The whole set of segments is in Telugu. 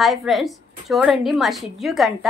హాయ్ ఫ్రెండ్స్, చూడండి మా షిడ్జు కంట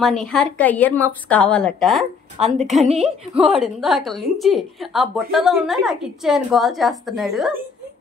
మా నిహార్క ఇయర్ మఫ్స్ కావాలట. అందుకని వాడు ఇందాక నుంచి ఆ బుట్టలో ఉన్నా నాకు ఇచ్చేయని గోల్ చేస్తున్నాడు.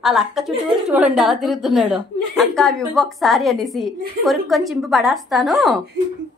వాళ్ళ అక్క చుట్టూ చూడండి అలా తిరుగుతున్నాడు. అక్క అవి ఇవ్వ ఒకసారి అనేసి కొరుక్కొని చింపి పడేస్తాను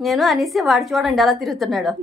నేను అనేసి వాడు చూడండి అలా తిరుగుతున్నాడు.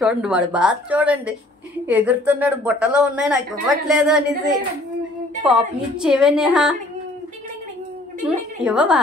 చూడండి వాడు బాగా చూడండి ఎగురుతున్నాడు. బుట్టలో ఉన్నాయి నాకు ఇవ్వట్లేదు అనేసి. పాపం ఇచ్చేవే నేహా, ఇవ్వవా?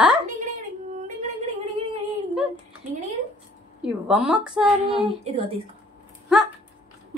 ఇవ్వమ్మ ఒకసారి. ఇదిగో తీసుకో.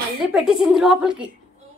మళ్ళీ పెట్టించింది లోపలికి.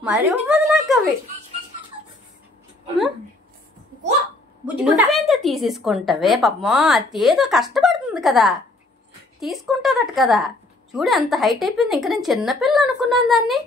మరి ఇవ్వదు నాకు అవి. నువ్వేంత తీసేసుకుంటావే పాపం. అది ఏదో కష్టపడుతుంది కదా, తీసుకుంటుందట కదా. చూడు ఎంత హైట్ అయిపోయింది. ఇంకా నేను చిన్నపిల్ల అనుకున్నాను దాన్ని.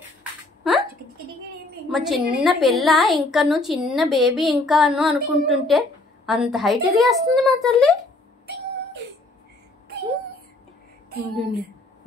మా చిన్న పిల్ల ఇంకాను చిన్న బేబీ ఇంకాను అనుకుంటుంటే అంత హైట్ ఎదిగేస్తుంది మా తల్లి.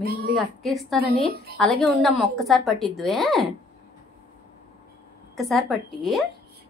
మెల్లిగా అక్కేస్తానని అలాగే ఉండమ్మ. ఒక్కసారి పట్టిద్దు, ఒక్కసారి పట్టి.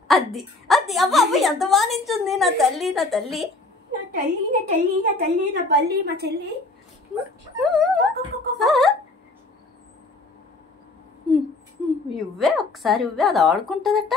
అది అది అవ్వ అవ్వ ఎంత బాగా నించుంది నా తల్లి, నా తల్లి, నా తల్లి, నా తల్లి, నా తల్లి, నా పల్లి, మా చెల్లి. ఇవ్వే ఒకసారి ఇవ్వే, అది ఆడుకుంటుందట.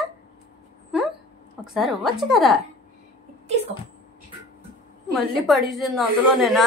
ఒకసారి ఇవ్వచ్చు కదా. తీసుకో. మళ్ళీ పడిసింది అందులోనేనా?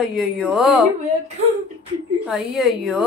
అయ్యయ్యో అయ్యయ్యో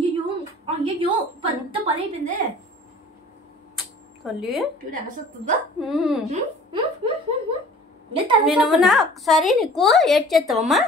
అయ్యో అయ్యో, పెద్ద పని అయిపోయింది తల్లి. చూడు ఎలా వస్తుందో. నేనమ్మనా ఒకసారి నీకు ఏడ్ చేస్తావమ్మా.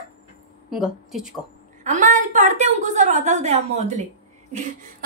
ఇంకో తెచ్చుకో అమ్మ. అది పడితే ఇంకోసారి వదలదే అమ్మ, వదిలే.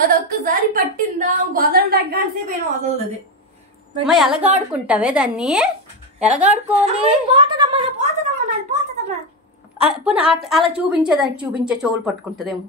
అది ఒక్కసారి పట్టిందా వదలడానికి కాసేపు అయినా వదలదు. అమ్మా ఎలాగా ఆడుకుంటావే దాన్ని? ఎలాగా ఆడుకోవాలి? పోతుందమ్మా, పోతుందమ్మా, నాది పోతుందమ్మా. పోనీ అలా చూపించేదానికి చూపించే చెవులు పట్టుకుంటుందేమో.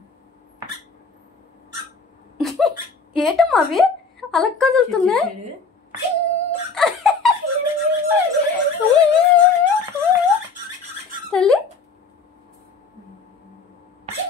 ఏటమ్మా అవి అలా కదులుతున్నాయి? తల్లి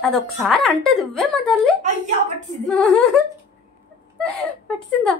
అదొకసారి అంటది ఇవ్వే మా తల్లి. అయ్యా పట్టింది. పట్టిసిందా?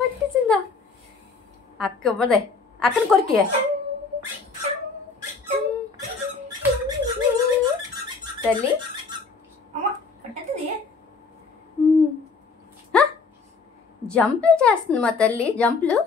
పట్టిసిందా? అక్క ఇవ్వదే, అక్కని కొరికే. తల్లి జంపులు చేస్తుంది మా తల్లి. జంపులు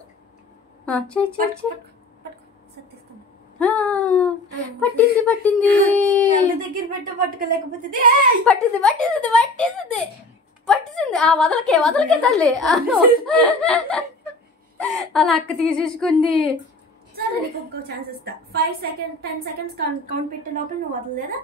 పట్టింది పట్టింది దగ్గర పెట్ట పట్టుకోలేకపోతే పట్టింది పట్టింది పట్టింది పట్టింది. వదలకే వదలకే తల్లి. అలా అక్క తీసేసుకుంది. సరే నీకు ఇంకో ఛాన్స్ ఇస్తా. 5 seconds 10 seconds కౌంట్ పెట్టే లోపల నువ్వు వదలలేదా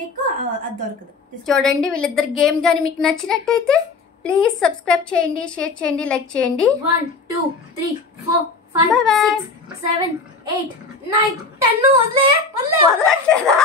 నీకు అది దొరకదు. చూడండి వీళ్ళిద్దరు గేమ్ కానీ మీకు నచ్చినట్టయితే ప్లీజ్ సబ్స్క్రైబ్ చేయండి, షేర్ చేయండి, లైక్ చేయండి. 1 2 3 4 5 6 7 8 9 10 వదిలే వదలట్లేదా?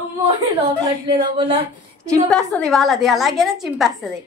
అమ్మో నేను వదలట్లేదమ్మా. చింపేస్తుంది ఇవాళ. అది అలాగేనే చింపేస్తుంది.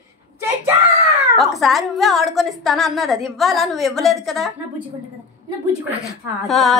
ఒకసారి నువ్వే ఆడుకొని ఇస్తాను అన్నది. అది ఇవ్వాలా? నువ్వు ఇవ్వలేదు కదా. నా బుజ్జికొండ కదా, నా బుజ్జికొండ.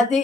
అది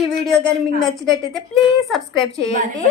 ఈ వీడియో కానీ మీకు నచ్చినట్టయితే ప్లీజ్ సబ్స్క్రైబ్ చేయండి.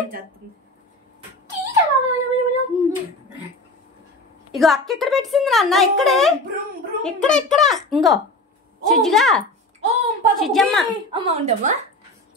ఇగో అక్క ఎక్కడ పెట్టింది నాన్న? ఇక్కడే ఇక్కడ ఇక్కడ. ఇంకో చిజ్జుగా చిజ్జమ్మ అమ్మ ఉండమ్మా.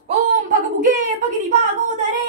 ఓం పగబుగే పగిరి బాగోదరే.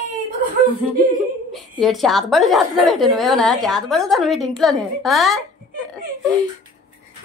ఏడు చేతబడులు చేస్తున్నావు ఏంటి? నువ్వేమన్నా చేతబడుతాను ఏంటి ఇంట్లోనే?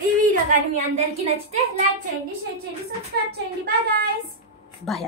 ఈ వీడియో కానీ మీ అందరికి నచ్చితే లైక్ చేయండి, షేర్ చేయండి, సబ్స్క్రైబ్ చేయండి. Bye guys.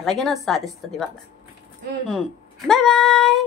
ఎలాగైనా సాధిస్తుంది వాళ్ళ. Bye bye.